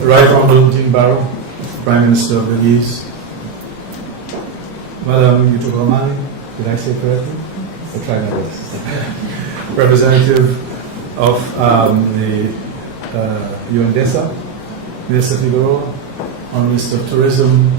Right Honourable Dean Barrow, Prime Minister of Belize, Madam Yutukomani, did I say correctly? I'll try my best. Representative of the UNDESA, Minister Figueroa, Minister of Tourism,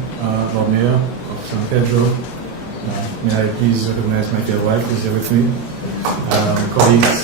Lord Mayor of San Pedro. May I please recognize my dear wife who is here with me, colleagues,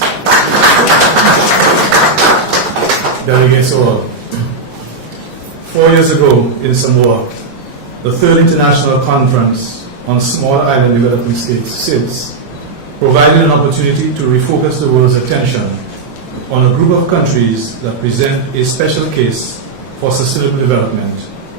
delegates all. 4 years ago in Samoa, the third international conference on small island developing states, SIDS, provided an opportunity to refocus the world's attention on a group of countries that present a special case for sustainable development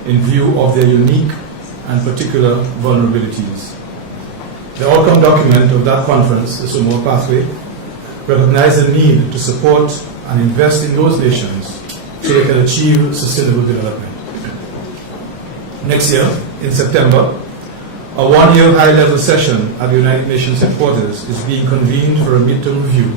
in view of their unique and particular vulnerabilities. The outcome document of that conference, the Samoa Pathway, recognized the need to support and invest in those nations so they can achieve sustainable development. Next year, in September, a one-year high-level session at the United Nations headquarters is being convened for a midterm review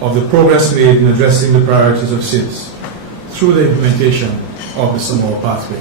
of the progress made in addressing the priorities of SIDS through the implementation of the Samoa Pathway.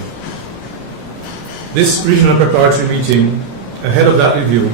This regional preparatory meeting ahead of that review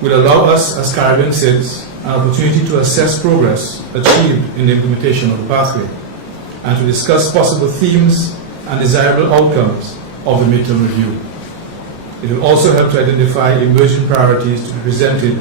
will allow us as Caribbean SIDS an opportunity to assess progress achieved in the implementation of the pathway and to discuss possible themes and desirable outcomes of the midterm review. It will also help to identify emerging priorities to be presented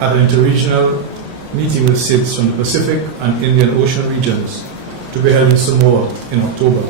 at an interregional meeting with SIDS from the Pacific and Indian Ocean regions to be held in Samoa in October.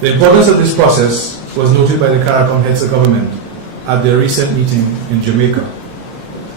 The importance of this process was noted by the CARICOM heads of government at their recent meeting in Jamaica.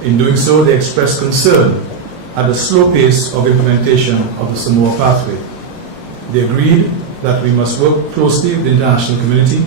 In doing so, they expressed concern at the slow pace of implementation of the Samoa Pathway. They agreed that we must work closely with the international community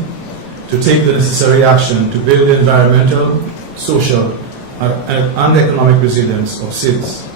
to take the necessary action to build the environmental, social, and economic resilience of SIDS.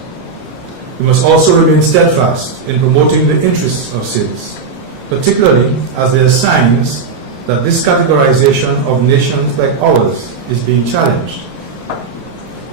We must also remain steadfast in promoting the interests of SIDS, particularly as there are signs that this categorization of nations like ours is being challenged.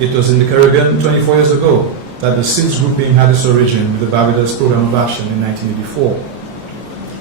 It was in the Caribbean 24 years ago that the SIDS grouping had its origin with the Barbados Program of Action in 1984.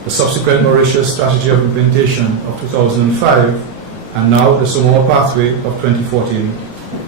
The subsequent Mauritius Strategy of Implementation of 2005 and now the Samoa Pathway of 2014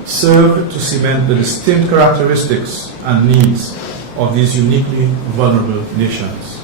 served to cement the distinct characteristics and needs of these uniquely vulnerable nations.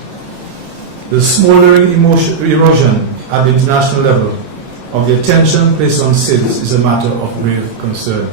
The smoldering erosion at the international level of the attention placed on SIDS is a matter of grave concern.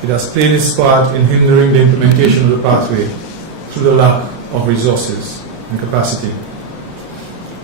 It has played its part in hindering the implementation of the pathway through the lack of resources and capacity.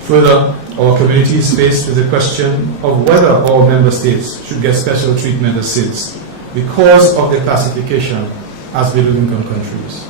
Further, our community is faced with the question of whether our member states should get special treatment as SIDS because of their classification as middle-income countries.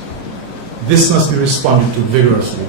This must be responded to vigorously.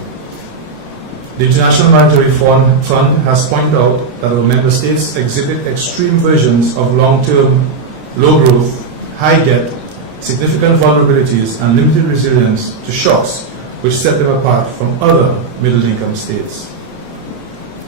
The International Monetary Fund has pointed out that our member states exhibit extreme versions of long-term, low growth, high debt, significant vulnerabilities, and limited resilience to shocks which set them apart from other middle-income states.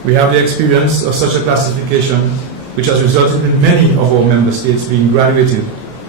We have the experience of such a classification which has resulted in many of our member states being graduated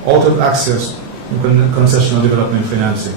out of access to concessional development financing.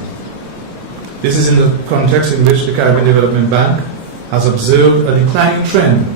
This is in the context in which the Caribbean Development Bank has observed a declining trend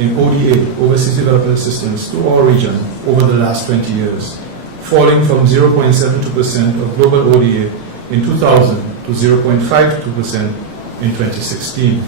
in ODA, Overseas Development Assistance, to our region over the last 20 years, falling from 0.72% of global ODA in 2000 to 0.52% in 2016.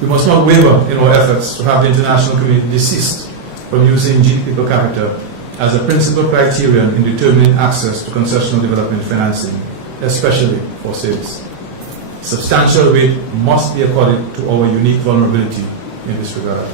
We must not waver in our efforts to have the international community desist from using GDP per capita as a principal criterion in determining access to concessional development financing, especially for SIDS. Substantial weight must be accorded to our unique vulnerability in this regard.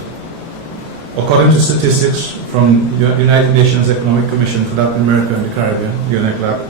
According to statistics from the United Nations Economic Commission for Latin America and the Caribbean, UNECLAC,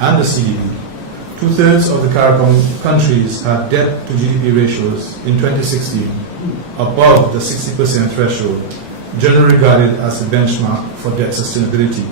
and the CDB, two-thirds of the CARICOM countries had debt-to-GDP ratios in 2016 above the 60% threshold, generally regarded as the benchmark for debt sustainability.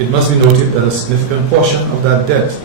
It must be noted that a significant portion of that debt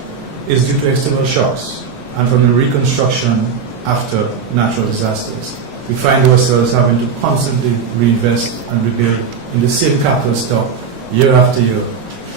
is due to external shocks and from the reconstruction after natural disasters. We find ourselves having to constantly reinvest and rebuild in the same capital stock year after year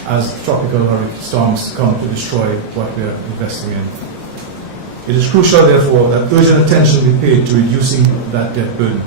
as tropical hurricane storms come to destroy what we are investing in. It is crucial, therefore, that urgent attention be paid to reducing that debt burden.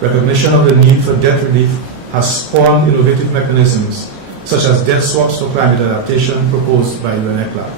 Recognition of the need for debt relief has spawned innovative mechanisms such as debt swaps for climate adaptation proposed by UNECLA,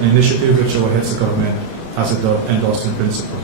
an initiative which our heads of government has endorsed in principle.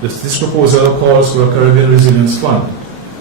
This proposal calls for a Caribbean Resilience Fund,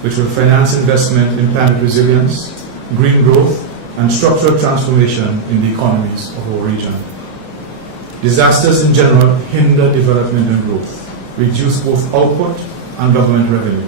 which will finance investment in climate resilience, green growth, and structural transformation in the economies of our region. Disasters in general hinder development and growth, reduce both output and government revenue,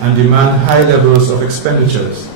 and demand high levels of expenditures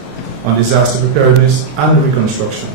on disaster preparedness and reconstruction.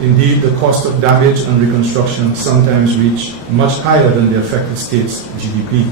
Indeed, the cost of damage and reconstruction sometimes reach much higher than the affected state's GDP.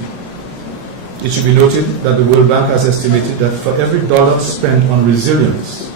It should be noted that the World Bank has estimated that for every dollar spent on resilience,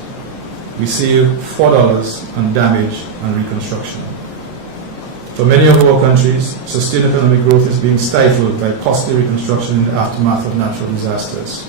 we save $4 on damage and reconstruction. For many of our countries, sustained economic growth is being stifled by costly reconstruction in the aftermath of natural disasters.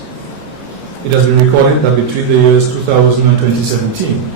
It has been recorded that between the years 2000 and 2017,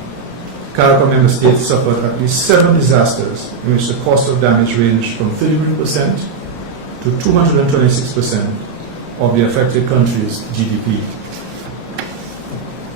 CARICOM member states suffered at least 7 disasters in which the cost of damage ranged from 33% to 226% of the affected country's GDP.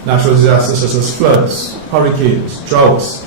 Natural disasters such as floods, hurricanes, droughts,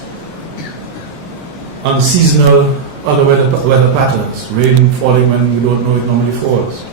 unseasonal other weather patterns, rain falling when you don't know it normally falls,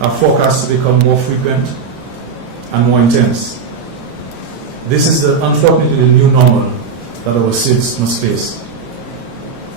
are forecast to become more frequent and more intense. This is unfortunately the new normal that our cities must face.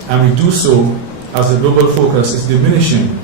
And we do so as the global focus is diminishing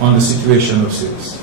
on the situation of cities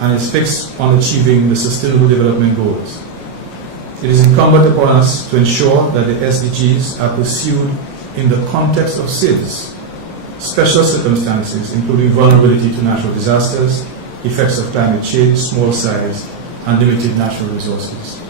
and is fixed on achieving the Sustainable Development Goals. It is incumbent upon us to ensure that the SDGs are pursued in the context of SIDS, special circumstances including vulnerability to natural disasters, effects of climate change, small size, and limited natural resources.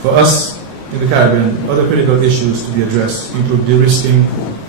For us in the Caribbean, other critical issues to be addressed include de-risking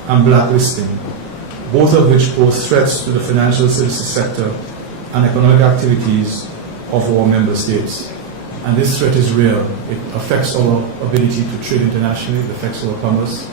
and blacklisting, both of which pose threats to the financial services sector and economic activities of our member states. And this threat is real. It affects our ability to trade internationally, it affects our commerce.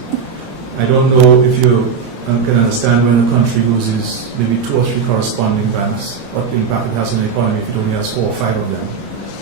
I don't know if you can understand when a country loses maybe 2 or 3 corresponding banks, what impact it has on the economy if it only has 4 or 5 of them.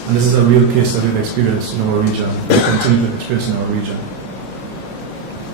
And this is a real case that we've experienced in our region, we continue to experience in our region.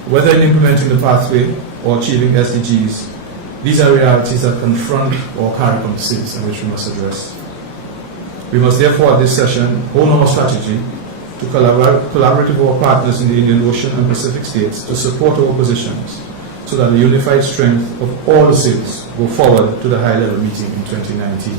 Whether in implementing the pathway or achieving SDGs, these are realities that confront our CARICOM cities and which we must address. We must therefore at this session hone our strategy to collaborate with our partners in the Indian Ocean and Pacific states to support our positions so that the unified strength of all the cities go forward to the high-level meeting in 2019.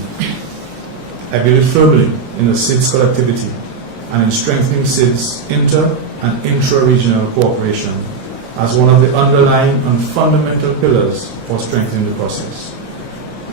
I believe firmly in the SIDS collectivity and in strengthening SIDS inter- and intra-regional cooperation as one of the underlying and fundamental pillars for strengthening the process.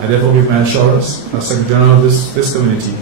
I therefore give my assurance as Secretary General of this community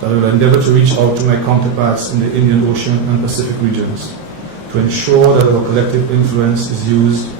that I will endeavor to reach out to my counterparts in the Indian Ocean and Pacific regions to ensure that our collective influence is used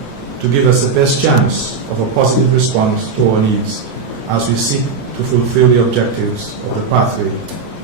to give us the best chance of a positive response to our needs as we seek to fulfill the objectives of the pathway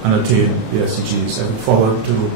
and attain the SDGs. I look forward to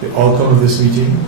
the outcome of this meeting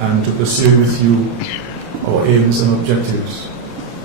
and to pursue with you our aims and objectives.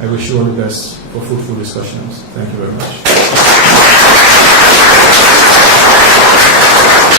I wish you all the best for fruitful discussions. Thank you very much.